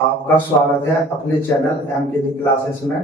आपका स्वागत है अपने चैनल एम के डी क्लासेस में।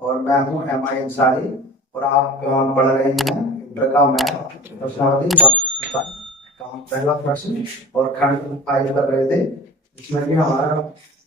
और मैं हूं एम आई अंसारी। और आप पढ़ रहे हैं इंटर का मैथ प्रश्नावली का पहला प्रश्न और खंड फाइल कर रहे थे, जिसमें कि हमारा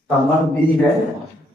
संबंध बी है।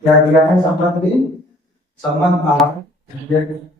क्या दिया है संबंध बी? संबंध आर।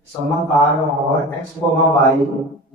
संबंध आर और एक्स कोमा वाई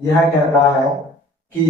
यह कहता है कि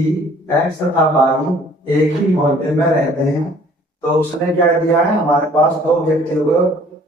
एक्स तथा वाई एक ही मोहल्ले में रहते हैं। तो उसने क्या दिया है, हमारे पास दो व्यक्तियों को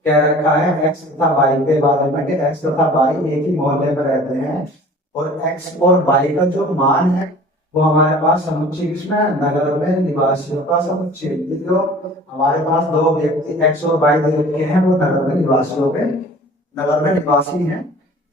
कह रखा है एक्स तथा वाई के बारे में कि एक्स तथा वाई एक ही मोहल्ले में रहते हैं। और एक्स और वाई का जो मान है वो हमारे पास समुच्चय किसमें, नगर में निवासियों का समुच्चय। जो हमारे पास दो व्यक्ति एक्स और वाई दे रखे हैं वो नगर में निवासियों के नगर में निवासी हैं।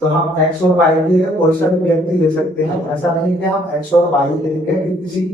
तो हम एक्स और वाई के लिए कोई सा भी व्यक्ति ले सकते हैं। ऐसा नहीं कि हम एक्स और वाई लेंगे कि किसी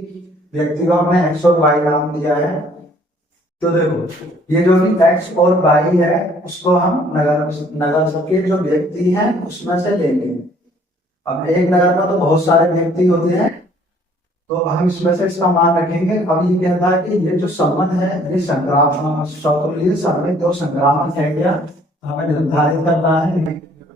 व्यक्ति को हमने एक्स और वाई नाम दिया है। तो देखो, ये जो भी एक्स और वाई है उसको हम नगर के जो व्यक्ति हैं उसमें से लेंगे। अब एक नगर में तो बहुत सारे व्यक्ति होते हैं, तो हम इसमें से इसका मान रखेंगे। अब ये कहता है कि ये जो संबंध है ये संक्रामक स्वतुल्य संबंध जो संक्रामक है क्या, हमें निर्धारित करना है।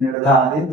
निर्धारित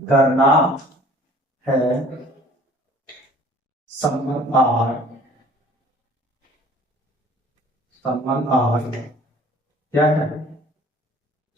करना है संबंध आर। संबंध आर क्या है?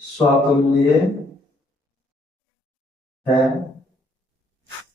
स्वतुल्य है,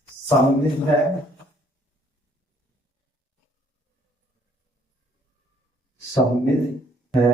सममित है, सममित है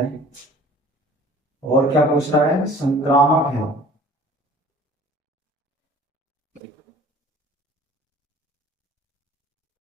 और क्या पूछ रहा है? संक्रामक है।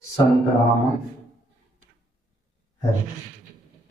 संक्रामक है।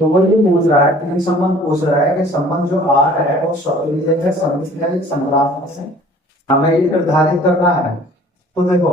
तो वो ये पूछ रहा है कि संबंध पूछ रहा है कि संबंध जो आर है वो स्वतुल्य है, सममित है, संक्रामक है। हमें ये निर्धारित करना है। तो देखो,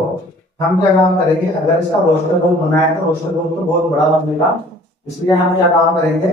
हम क्या काम करेंगे, अगर इसका रोस्टर ग्रुप बनाए तो रोस्टर ग्रुप तो बहुत बड़ा बनेगा। इसलिए हम क्या काम करेंगे,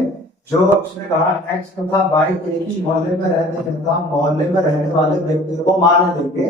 जो उसने कहा एक्स तथा वाई एक ही मोहल्ले में रहते हैं तो हम मोहल्ले में रहने वाले व्यक्ति को मान देंगे,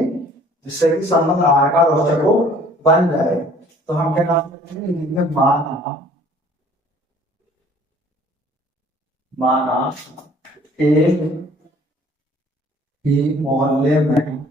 जिससे कि संबंध आर का रोस्टर ग्रुप बन जाए। तो हम क्या काम करेंगे, माना एक ही मोहल्ले में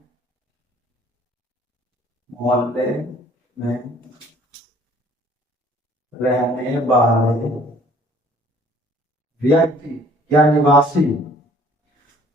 रहने वाले व्यक्ति या निवासी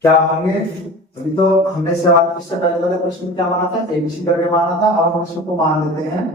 क्या होंगे। अभी तो हमने सवाल इससे पहले वाले प्रश्न में क्या माना था, एबीसी करके माना था। अब हम इसको मान लेते हैं,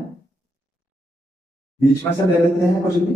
बीच में से ले लेते हैं कुछ भी,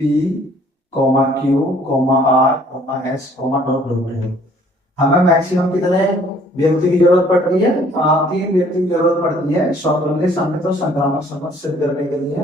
P comma Q comma R comma S comma dot dot है। हमें मैक्सिमम कितने व्यक्ति की जरूरत पड़ती है? 3 व्यक्ति की जरूरत पड़ती है स्वतंत्र सममित और संक्रामक संबंध सिद्ध करने के लिए।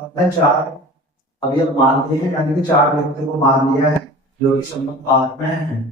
हमने 4 अभी अब मान लिए हैं, यानी कि 4 व्यक्ति को मान लिया है जो कि संबंध आर में है।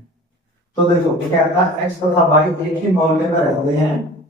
तो देखो क्या कहता है, एक्स तथा वाई एक ही मोहल्ले में रहते हैं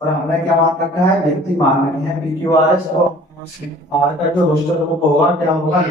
और हमने क्या मान रखा है, व्यक्ति मान रखे हैं पी क्यू आर एस। और आर का जो रोस्टर ग्रुप होगा क्या होगा,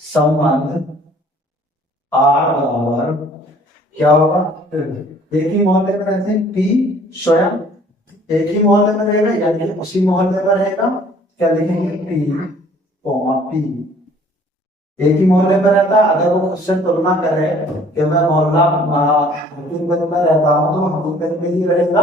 संबंध आर बराबर क्या होगा, एक ही मोहल्ले में रहते हैं, पी स्वयं एक ही मोहल्ले में रहेगा यानी कि उसी मोहल्ले में रहेगा। क्या लिखेंगे, पी कोमा पी एक ही मोहल्ले में रहता है। अगर वो उससे तुलना करे कि मैं मोहल्ला हकीमगंज में रहता हूँ तो हकीमगंज में ही रहेगा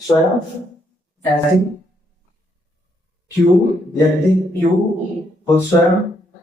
स्वयं। ऐसे क्यू व्यक्ति क्यू खुद स्वयं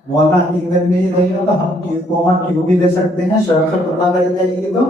मोहल्ला हकीमगंज में ही रहेगा तो हम क्यू कोमा क्यू भी ले सकते हैं, स्वयं से तुलना करें जाएगी। तो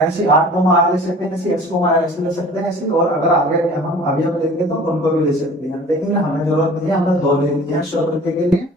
ऐसे आर कोमा आर ले सकते हैं, ऐसे एक्स कोमा एक्स ले सकते हैं ऐसे। और अगर आगे हम अभी हम लेंगे तो उनको भी ले सकते हैं, लेकिन हमें जरूरत नहीं है, हमने 2 ले लिए हैं स्वतंत्र के लिए।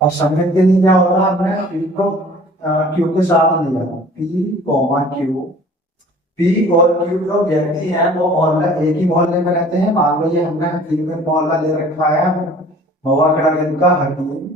और सममित के लिए क्या होगा, हमने पी को क्यू के साथ लिया, पी कोमा क्यू। पी और क्यू जो व्यक्ति हैं वो मोहल्ला एक ही मोहल्ले में रहते हैं। मान लो ये हमने हकीमगंज मोहल्ला ले रखा है, मवाखड़ागंज का हकीमगंज।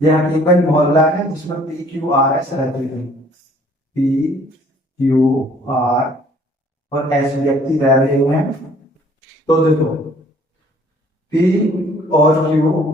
ये हकीमगंज मोहल्ला है जिसमें पी क्यू आर एस रहते हैं, पी क्यू आर और एस व्यक्ति रह रहे हैं। तो देखो, पी और क्यू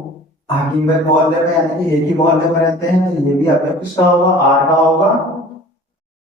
हकीमगंज मोहल्ले में यानी कि एक ही मोहल्ले में रहते हैं, तो ये भी आपका किसका होगा, आर का होगा।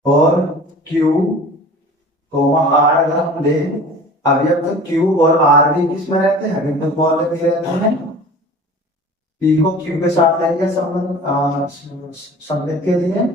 और क्यू कोमा आर अगर हम ले, अवयव तो क्यू और आर भी किस में रहते हैं, हकीकत मोहल्ले में रहते हैं। पी को क्यू के साथ ले लिया सममित के लिए,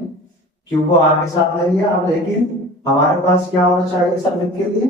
क्यू को आर के साथ ले लिया। अब लेकिन हमारे पास क्या होना चाहिए सममित के लिए,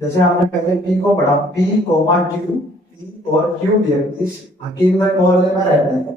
जैसे हमने पहले पी को पढ़ा, पी कोमा क्यू, पी और क्यू व्यक्ति हकीकत मोहल्ले में रहते हैं।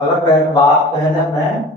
अगर बात पहले मैं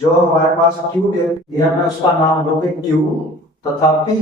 जो हमारे पास क्यू व्यक्ति है मैं उसका नाम लूंगी क्यू, तथा पी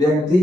व्यक्ति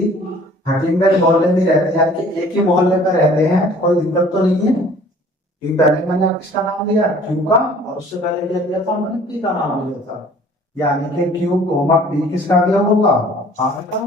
हकीकत मोहल्ले में रहते हैं, कि एक ही मोहल्ले में रहते हैं, कोई दिक्कत तो नहीं है। क्योंकि पहले मैंने किसका नाम लिया, क्यू का, और उससे पहले क्या लिया था मैंने, पी का नाम लिया था। यानी कि क्यू कोमा पी किसका दिया होगा, आर का।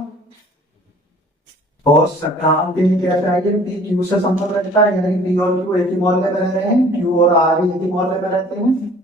और संक्रामक के लिए क्या चाहिए, पी क्यू से संबंध रखता है, यानी पी और क्यू एक ही मोहल्ले में रह रहे हैं, क्यू और आर भी एक ही मोहल्ले में रहते हैं।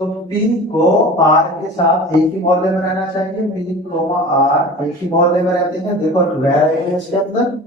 तो पी को आर के साथ एक ही मोहल्ले में रहना चाहिए, पी कोमा आर एक ही मोहल्ले में रहते हैं, देखो रह रहे हैं इसके अंदर।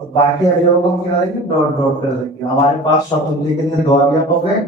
और बाकी अवयवों को हम क्या करेंगे, डॉट डॉट कर देंगे। हमारे पास स्वतंत्र के लिए 2 अवयव हो गए,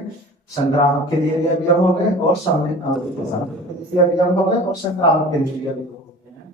संक्रामक के लिए भी अवयव हो गए, और सममित अवयव हो गए, और संक्रामक के लिए भी अवयव हो गए हैं।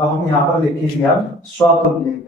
तो हम यहाँ पर लिखेंगे अब स्वतुल्य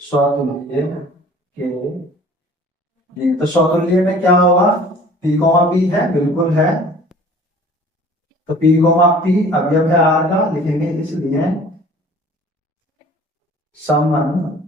स्वतुल्य के लिए। तो स्वतुल्य में क्या होगा, पी कोमा पी है, बिल्कुल है, तो पी कोमा पी अवयव है आर का, लिखेंगे इसलिए संबंध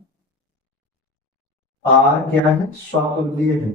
आर क्या है, स्वतुल्य है,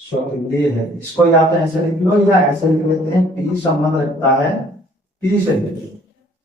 स्वतुल्य है। इसको या तो ऐसे लिख लो या ऐसे लिख लेते हैं, पी संबंध रखता है पी से,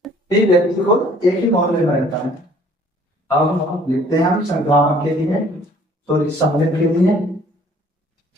पी व्यक्ति को एक ही मोहल्ले में रहता है। अब हम लिखते हैं हम संक्रामक के लिए, तो सममित के लिए,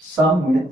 सममित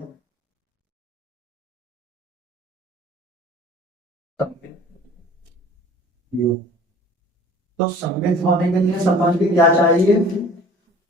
तो सममित होने के लिए संबंध भी क्या चाहिए,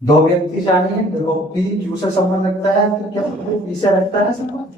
2 व्यक्ति चाहिए। देखो पी क्यू से संबंध रखता है, तो क्या पी से रखता है संबंध,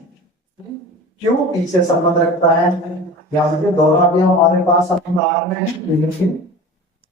क्यों पी से संबंध रखता है, या फिर दोनों अवयव हमारे पास संबंध आर में है, लेकिन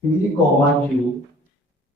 पी कोमा क्यू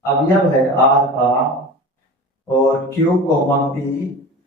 अवयव है आर का, और क्यू कोमा पी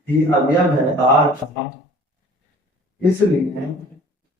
भी अवयव है आर का, इसलिए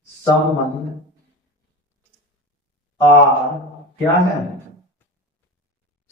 संबंध आर क्या है,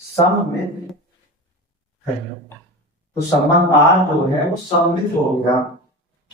सममित है। तो संबंध आर जो है वो सममित हो गया,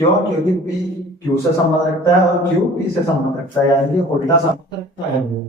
क्यों, क्योंकि पी क्यू से संबंध रखता है और क्यू पी से संबंध रखता है, यानी कि उल्टा संबंध रखता है वो।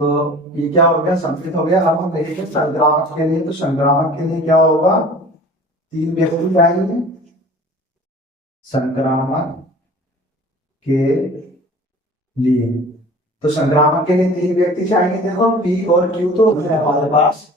तो ये क्या हो गया, सममित हो गया। अब हम देखेंगे संक्रामक के लिए, तो संक्रामक के लिए क्या होगा, 3 व्यक्ति चाहिए संक्रामक के लिए। तो संक्रामक के लिए 3 व्यक्ति चाहिए। देखो पी और क्यू तो है हमारे पास,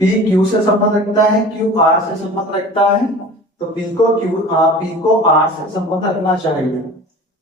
पी क्यू से संबंध रखता है, क्यू आर से संबंध रखता है, तो पी को आर से संबंध रखना चाहिए।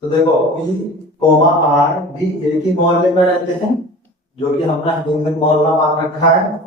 तो देखो पी कोमा आर भी एक ही मोहल्ले में रहते हैं, जो कि हमने हकीकत मोहल्ला मान रखा है।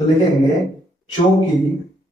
तो लिखेंगे चूंकि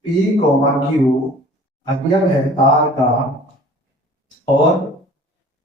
पी कोमा क्यू अवयव है आर का, और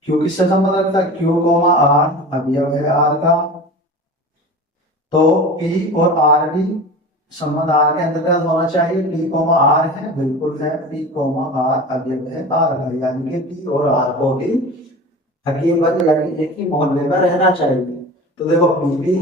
क्यू किससे संबंध रखता है, क्यू कोमा आर अवयव है आर का, तो पी और आर भी संबंध आर के अंतर्गत होना चाहिए। पी कोमा आर है, बिल्कुल है, पी कोमा आर अवयव है आर का, यानी कि पी और आर को भी हकीकत यानी एक ही मोहल्ले में रहना चाहिए। तो देखो पी भी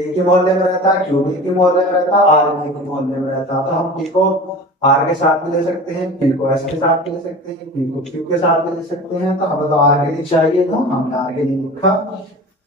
एक ही मोहल्ले में रहता है, क्यू भी एक ही मोहल्ले में रहता है, आर भी एक ही मोहल्ले में रहता है। तो हम पी को आर के साथ भी ले सकते हैं, पी को एस के साथ भी ले सकते हैं, पी को क्यू के साथ भी ले सकते हैं। तो हमें तो आर के लिए चाहिए, तो हमने आर के लिए लिखा,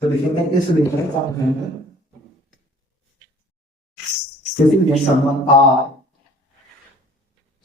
तो लिखेंगे इसलिए संबंध आर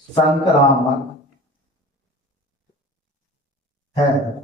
संक्रामक है।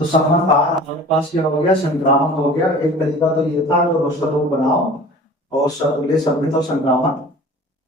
तो संबंध आर हमारे पास क्या हो गया, संक्रामक हो गया। एक तरीका तो ये था जो स्वतंत्र बनाओ और स्वतुल्य सममित और संक्रामक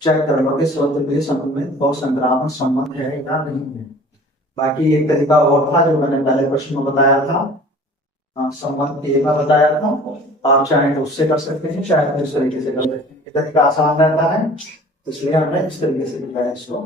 चेक कर लो कि स्वतुल्य सममित और संक्रामक संबंध है या नहीं है। बाकी एक तरीका और था जो मैंने पहले प्रश्न में बताया था, संबंध ए का बताया था, आप चाहें तो उससे कर सकते हैं, चाहे तो इस तरीके से कर सकते हैं। ये तरीका आसान रहता है, इसलिए हमने इस तरीके से लिखा है इसको।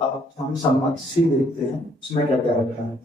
अब हम संबंध सी देखते हैं उसमें क्या क्या रखा है।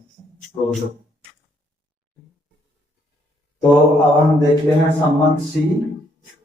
तो अब हम देखते हैं संबंध सी,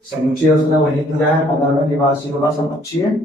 समुच्चय उसने वही दिया है, नगर में निवासी होगा समुच्चय।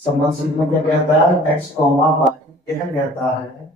संबंध सी में क्या कहता है, एक्स कोमा वाई, यह कहता है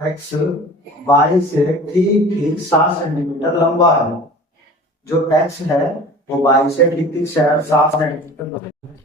एक्स वाई से ठीक ठीक 7 सेंटीमीटर लंबा है। जो एक्स है वो वाई से ठीक ठीक 7 सेंटीमीटर लंबा है।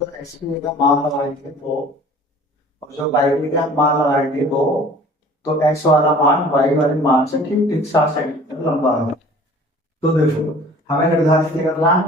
तो एक्स की जगह मान लगाएंगे वो, और जो वाई की जगह मान लगाएंगे वो, तो एक्स वाला मान वाई वाले मान से ठीक ठीक 7 सेंटीमीटर लंबा है। तो देखो हमें निर्धारित करना है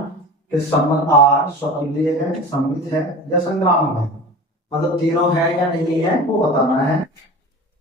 कि संबंध आर स्वतंत्र है, सममित है या संक्रामक है, मतलब तीनों है या नहीं है वो बताना है।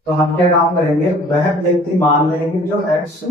तो हम क्या काम करेंगे, वह व्यक्ति मान लेंगे जो एक्स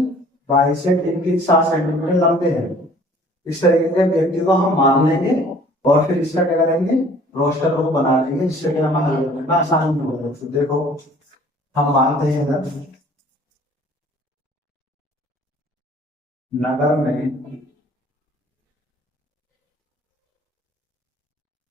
वाई से ठीक ठीक 7 सेंटीमीटर लंबे है। इस तरीके के व्यक्ति को हम मान लेंगे और फिर इसका क्या करेंगे, रोस्टर रूप बना लेंगे, जिससे कि हमें हल करने में आसानी होगी। तो देखो हम मानते हैं इधर नगर में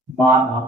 माना,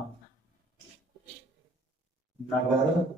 नगर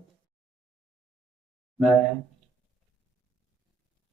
में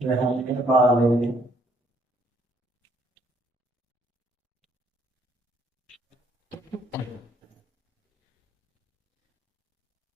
रहने वाले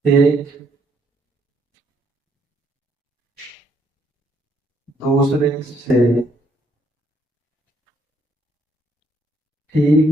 एक दूसरे से ठीक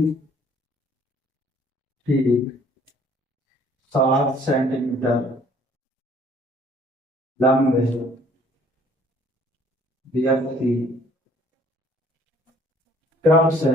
ठीक 7 सेंटीमीटर लंबे व्यक्ति क्रम से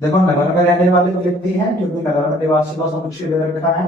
देखो नगर में रहने वाले व्यक्ति हैं, क्योंकि नगर में निवासी का समुच्चय दे रखा है।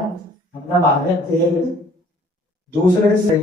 अपना बात है एक दूसरे से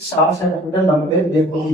7 सेंटीमीटर लंबे व्यक्ति,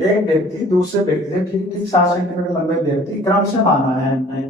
एक व्यक्ति दूसरे व्यक्ति से ठीक ठीक 7 सेंटीमीटर लंबे व्यक्ति क्रम से माना है हमने।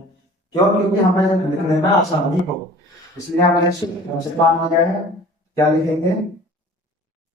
क्यों? क्योंकि हमें लिखने में आसानी हो, इसलिए हमने क्रम से मान लिया है। क्या लिखेंगे,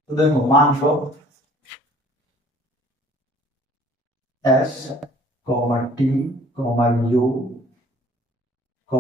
तो देखो मान लो S T U B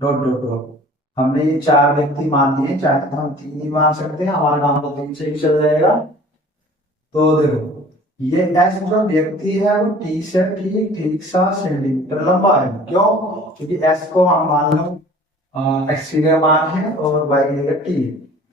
dot dot dot. हमने ये 4 व्यक्ति मान लिए, चाहे तो हम 3 ही मान सकते हैं, हमारा काम तो 3 से ही चल जाएगा। तो देखो ये एस जो व्यक्ति है वो टी से ठीक ठीक 7 सेंटीमीटर लंबा है। क्यों? क्योंकि एस को हम मान लो एक्स की जगह मान है और वाई की जगह टी।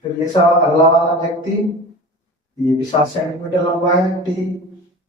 फिर ये सब अगला वाला व्यक्ति ये भी 7 सेंटीमीटर लंबा है टी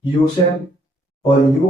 यू से, और यू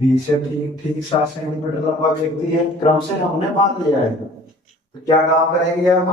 बी से ठीक ठीक 7 सेंटीमीटर लंबा व्यक्ति है। क्रम से हमने मान लिया है। तो क्या काम करेंगे अब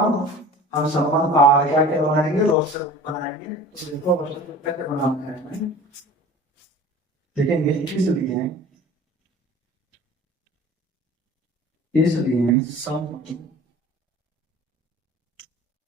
हम संबंध आर क्या क्या बनाएंगे, रोस्टर बनाएंगे। देखो रोस्टर कैसे बनाना है देखेंगे। इसलिए संबंध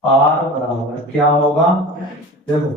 आर बराबर क्या होगा, देखो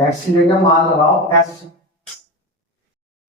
एक्स की जगह मान लगाओ एस।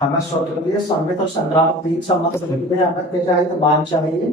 हमें स्वतंत्र सममित और संक्रामक 3 संबंध मिलते हैं। हमें क्या चाहिए, तो मान चाहिए।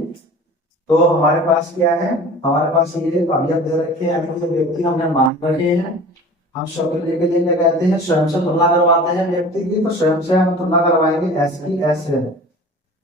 तो हमारे पास क्या है, हमारे पास ये अवयव दे रखे हैं, व्यक्ति हमने मान रखे हैं। हम स्वतंत्र के लिए क्या कहते हैं, स्वयं से तुलना करवाते हैं व्यक्ति की। तो स्वयं से हम तुलना करवाएंगे एस की एस से।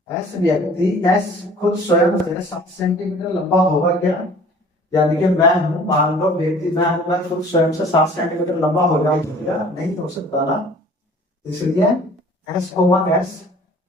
एस व्यक्ति एस खुद स्वयं से 7 सेंटीमीटर लंबा होगा क्या, यानी कि मैं हूं, मान लो व्यक्ति मैं खुद स्वयं से 7 सेंटीमीटर लंबा हो जाऊंगा, नहीं हो सकता ना। इसलिए एस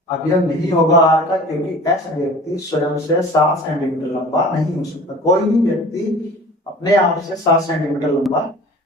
अवयव नहीं होगा आर का, क्योंकि एस व्यक्ति स्वयं से 7 सेंटीमीटर लंबा नहीं हो सकता। कोई भी व्यक्ति अपने आप से 7 सेंटीमीटर लंबा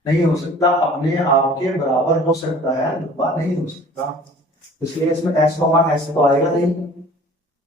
नहीं हो सकता, अपने आप के बराबर हो सकता है, लंबा नहीं हो सकता। इसलिए इसमें एस तो आएगा नहीं,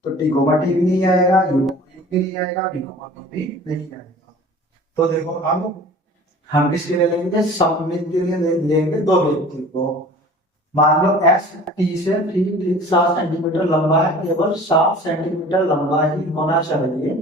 तो टी टी भी नहीं आएगा, यू भी नहीं आएगा, बी भी नहीं आएगा। तो देखो अब हम किसके लिए लेंगे, सममित के लिए लेंगे 2 व्यक्ति को। मान लो एक्स टी से ठीक ठीक 7 सेंटीमीटर लंबा है, केवल 7 सेंटीमीटर लंबा ही होना चाहिए,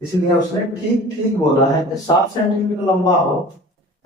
इसलिए उसने ठीक ठीक बोला है कि 7 सेंटीमीटर लंबा हो।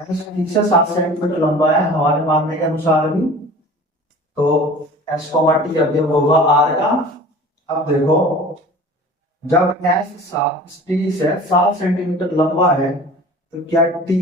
एक्स टी से 7 सेंटीमीटर लंबा है हमारे मानने के अनुसार भी, तो एस टी अवयव होगा आर का। अब देखो जब एस टी से 7 सेंटीमीटर लंबा है, तो क्या टी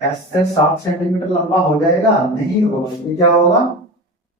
एस से 7 सेंटीमीटर लंबा हो जाएगा, नहीं होगा। ये क्या होगा,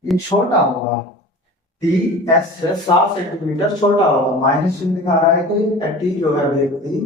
ये छोटा होगा। टी एस से 7 सेंटीमीटर छोटा होगा, माइनस चिन्ह दिखा रहा है कि टी जो है व्यक्ति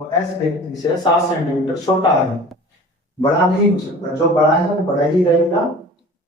वो एस व्यक्ति से 7 सेंटीमीटर छोटा है, बड़ा नहीं हो सकता। जो बड़ा है वो बड़ा ही रहेगा,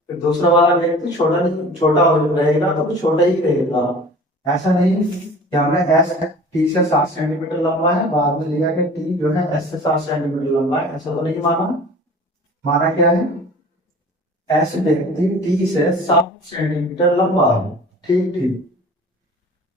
फिर दूसरा वाला व्यक्ति छोटा नहीं, छोटा रहेगा तो छोटा ही रहेगा। ऐसा नहीं कि हमने एस टी से 7 सेंटीमीटर लंबा है, बाद में लिया कि टी जो है एस से 7 सेंटीमीटर लंबा है, ऐसा तो नहीं माना। माना क्या है, एस व्यक्ति टी से 7 सेंटीमीटर लंबा है। ठीक ठीक,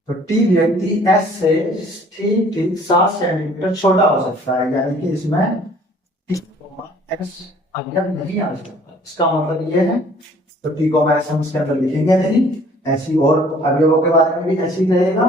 तो टी व्यक्ति एस से ठीक ठीक 7 सेंटीमीटर छोटा हो सकता है, यानी कि इसमें टी एक्स अज्ञात नहीं आ सकता। इसका मतलब ये है, तो टी को हम इसके अंदर लिखेंगे नहीं, ऐसी और अवयवों के बारे में भी ऐसी रहेगा।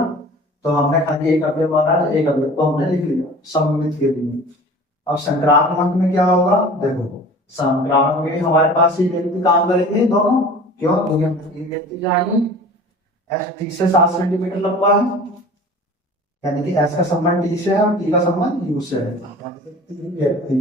तो हमने खाली एक अवयव माना, एक अवयव को हमने लिख लिया सममित के लिए। अब संक्रामक में क्या होगा, देखो संक्रामक में हमारे पास ही व्यक्ति काम करेंगे दोनों, क्यों, क्योंकि हम तीन व्यक्ति चाहिए। एस टी से 7 सेंटीमीटर लंबा है, यानी कि एस का संबंध टी से है और टी का संबंध यू से है, यानी कि तीन व्यक्ति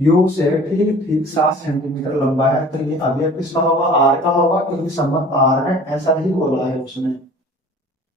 यू से ठीक ठीक 7 सेंटीमीटर लंबा है। तो ये अवयव किसका होगा, आर का होगा, क्योंकि संबंध आर है, ऐसा ही बोला है उसने।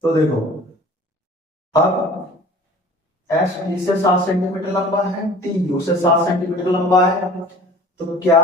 तो देखो अब एस टी से 7 सेंटीमीटर लंबा है, टी यू से 7 सेंटीमीटर लंबा है, तो क्या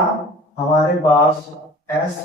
हमारे पास एस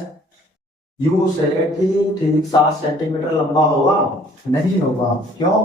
यू से ठीक ठीक 7 सेंटीमीटर लंबा होगा, नहीं होगा। क्यों,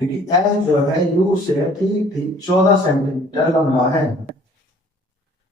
क्योंकि एस जो है यू से ठीक ठीक 14 सेंटीमीटर लंबा है।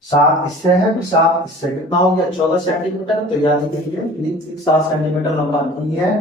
7 इससे है, फिर 7 इससे कितना हो गया 14 सेंटीमीटर, तो यानी कि ये ठीक ठीक 7 सेंटीमीटर लंबा नहीं है,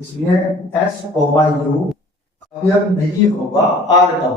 इसलिए एस ओवा यू अवयव नहीं होगा आर का।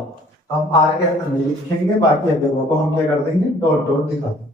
हम आर के अंदर नहीं लिखेंगे, बाकी अवयवों को हम क्या कर देंगे, डॉट डॉट दिखा देंगे,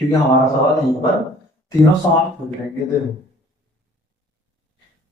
क्योंकि हमारा सवाल यहीं पर तीनों समाप्त हो जाएंगे। देखो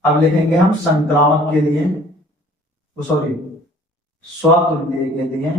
अब लिखेंगे हम संक्रामक के लिए, सॉरी स्वतुल्य के लिए,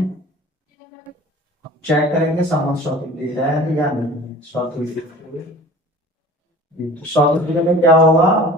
चेक करेंगे संबंध स्वतुल्य है या नहीं। स्वतुल्य, तो स्वतुल्य में क्या होगा,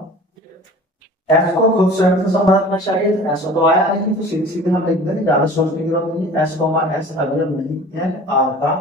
एस को खुद स्वयं से संबंध रखना चाहिए, एस तो आया नहीं, तो सीधे सीधे हम लिख देंगे, ज्यादा सोचने की जरूरत नहीं है। एस को एस अवयव नहीं है आर का,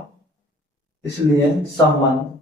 इसलिए संबंध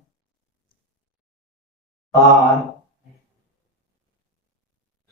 आर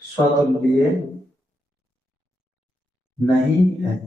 स्वतुल्य नहीं है।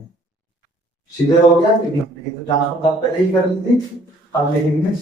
सीधे हो गया, क्योंकि हमने तो जांच पहले ही कर ली थी। अब लिखेंगे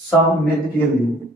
सममित के लिए,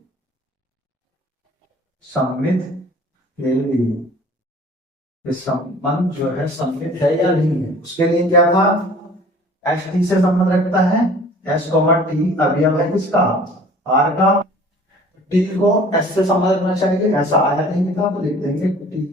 सममित के लिए संबंध जो है सममित है या नहीं है, उसके लिए क्या था, एस टी से संबंध रखता है, एस कोमा टी अवयव है किसका, आर का, टी को एस से संबंध रखना चाहिए, ऐसा आया नहीं था, तो लिख देंगे टी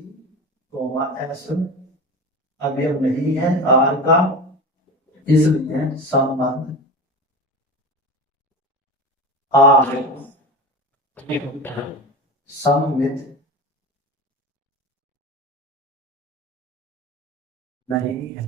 कोमा एस अवयव नहीं है आर का, इसलिए संबंध आर सममित नहीं है।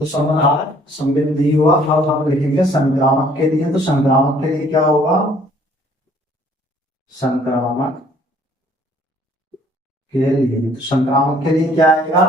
तो संबंध आर सममित नहीं हुआ। अब हम लिखेंगे संक्रामक के लिए, तो संक्रामक के लिए क्या होगा, संक्रामक के लिए, तो संक्रामक के लिए क्या आएगा,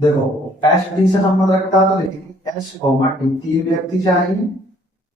देखो एस टी से संबंध रखता है, तो लिखेंगे एस कोमा टी, तीन व्यक्ति चाहिए,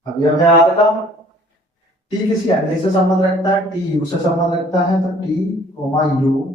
अवयव है आर का। टी किसी अन्य से संबंध रखता है, टी यू से संबंध रखता है, तो टी कोमा यू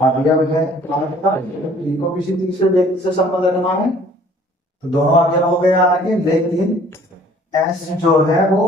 अवयव है आर का। टी को किसी तीसरे व्यक्ति से संबंध रखना है, तो दोनों अवयव हो गए आर के, लेकिन एस जो है वो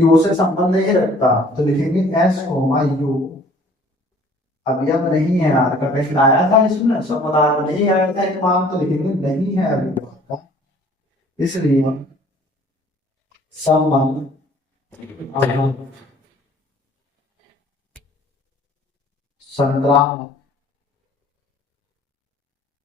यू से संबंध नहीं रखता, तो लिखेंगे एस कोमा यू अवयव नहीं है आर का। प्रश्न आया था इसमें, संबंध आर में नहीं आया था एक मान, तो लिखेंगे नहीं है अवयव का, इसलिए संबंध संक्रामक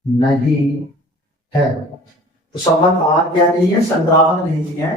नहीं है। तो संबंध आर क्या नहीं है, संक्रामक नहीं है।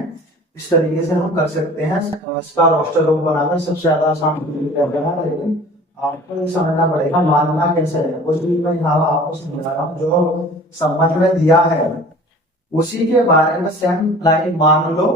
इस तरीके से हम कर सकते हैं, इसका रोस्टर रूप बनाना सबसे ज्यादा आसान है, लेकिन आपको ये समझना पड़ेगा मानना कैसे है। कुछ भी मैं यहाँ आपको समझा रहा हूँ, जो संबंध में दिया है उसी के बारे में सेम लाइन मान लो,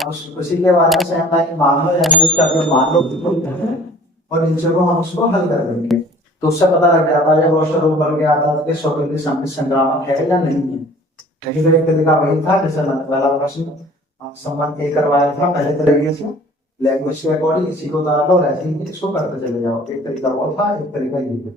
उसी के बारे में सेम लाइन मान लो, यानी उसका मान लो और नीचे को हम उसको हल कर देंगे, तो उससे पता लग जाता है जब रोस्टर रूप बन के आता है कि स्वतंत्र सममित संक्रामक है या नहीं है। नहीं तो एक तरीका वही था, जैसे पहला प्रश्न संबंध ए करवाया था पहले तरीके से, लैंग्वेज के अकॉर्डिंग इसी को उतार लो और ऐसे ही इसको करते चले जाओ। एक तरीका वो था, एक तरीका ये।